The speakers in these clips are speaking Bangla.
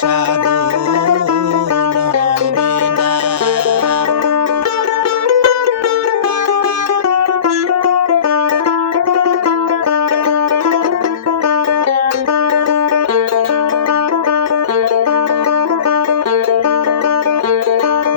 সাধন হবে না।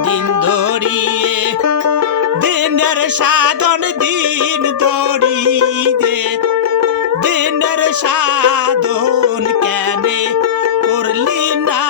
দিন ধরিয়ে দিনের সাধন দিন ধরিয়ে দিনের সাধন কেনে করলি না।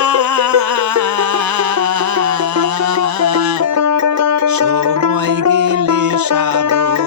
সময় গেলে সাধন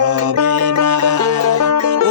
হবে না।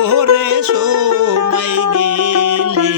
ওরে সময় গেলে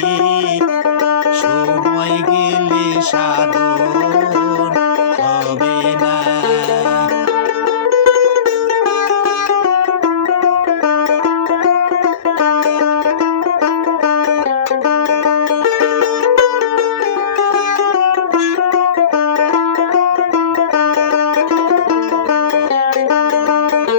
সাধন হবে না।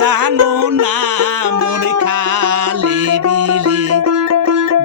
জানো না মন খালে দিলে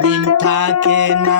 নিম থাকে না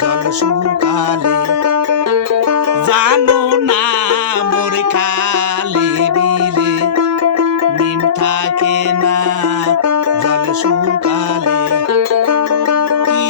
জল শুকালে। জানো না মোর খালে দিলে নিম থাকে না জল শুকালে। কি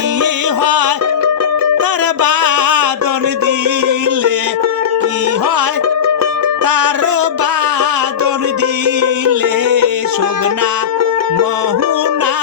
হয় তার বাদন দিলে, কি হয় তার বাদন দিলে সুগনা মোহনা।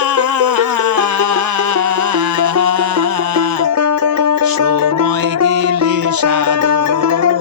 সময় গেলে সাধন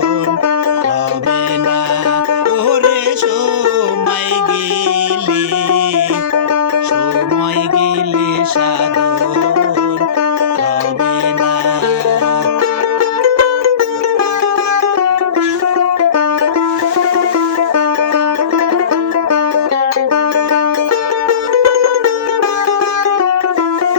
হবে না। ওরে সময় গেলে সাধন হবে না।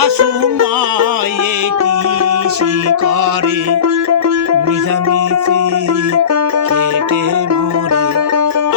অসময়ে কৃষি করে মিছামিছি খেটে মরে।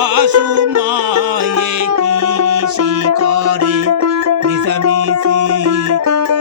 অসময়ে কৃষি করে মিছামিছি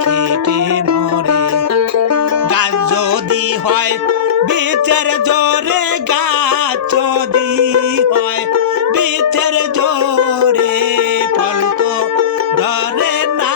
খেটে মরে। গাছ যদি হয় বেচের জোরে, গাছ যদি হয় বেচের জোরে ফল তো ধরে না।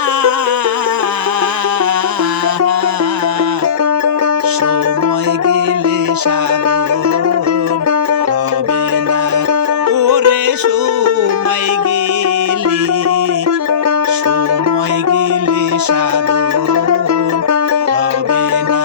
সময় গেলে সাধন হবে না। ওরে সময় গেলে সাধন হবে না।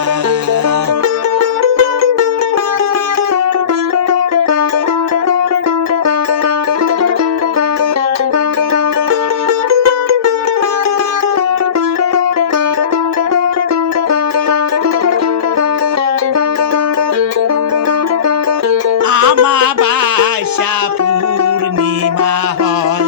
আমাবাস্যা পূর্ণিমা হয়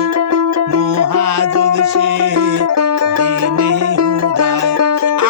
মহাযোগ সে দিনে উদয়।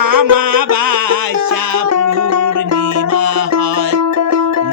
আমাবাস্যা পূর্ণিমা হয়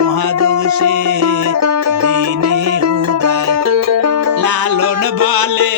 মহাযোগ সে দিনে উদয়। লালন বলে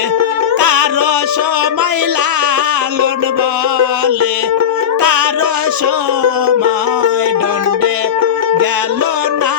তার সময়, লালন বলে তার সময় দণ্ডে গেল না।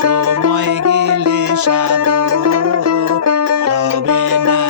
সময় গেলে সাধন হবে না।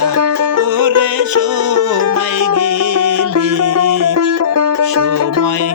ওরে সময়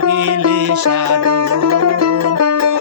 গেলে সাধন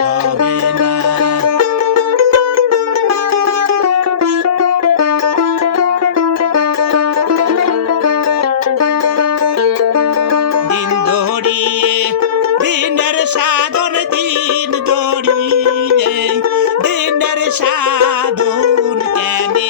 হবে না। দিন ধরিয়ে দিনের সাধন দিন ধরিয়ে দিনের সাধন কেনে